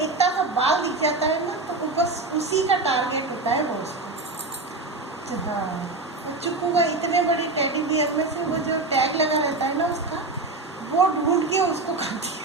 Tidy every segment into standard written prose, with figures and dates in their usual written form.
इतना सा बाल दिख जाता है ना, तो बस उसी का टारगेट होता है वो उसको। हाँ, चुप्पू का इतने बड़े टेडी बियर में से वो जो टैग लगा रहता है ना उसका, वो ढूंढ के उसको खाती है।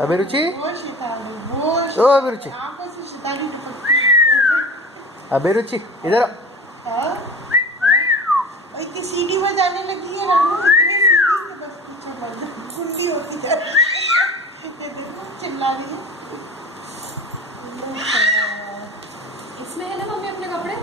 अभिरुचि, वो शैतानी, वो ओ अभिरुचि, आंखों से शैतानी टपकती है। अभिरुचि इधर। हाँ? और इतनी सीटी में जाने लगी है रानू, इतनी सीटी कि बस पूछो मत, गुंडी होती है। ये देखो चिल्ला रही है। इसमें है ना मम्मी अपने कपड़े?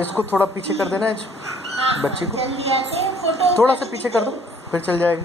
इसको थोड़ा पीछे कर देना है हाँ, बच्ची को, जल्दी आके फोटो थोड़ा सा पीछे कर दो, फिर चल जाएगी।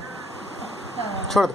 हाँ, छोड़ दो।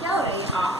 क्या हो रहा है? हाँ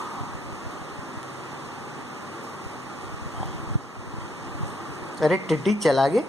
अरे टिड्डी चला गए।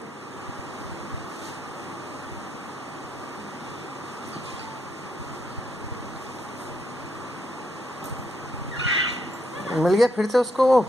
मिल गया फिर से उसको वो।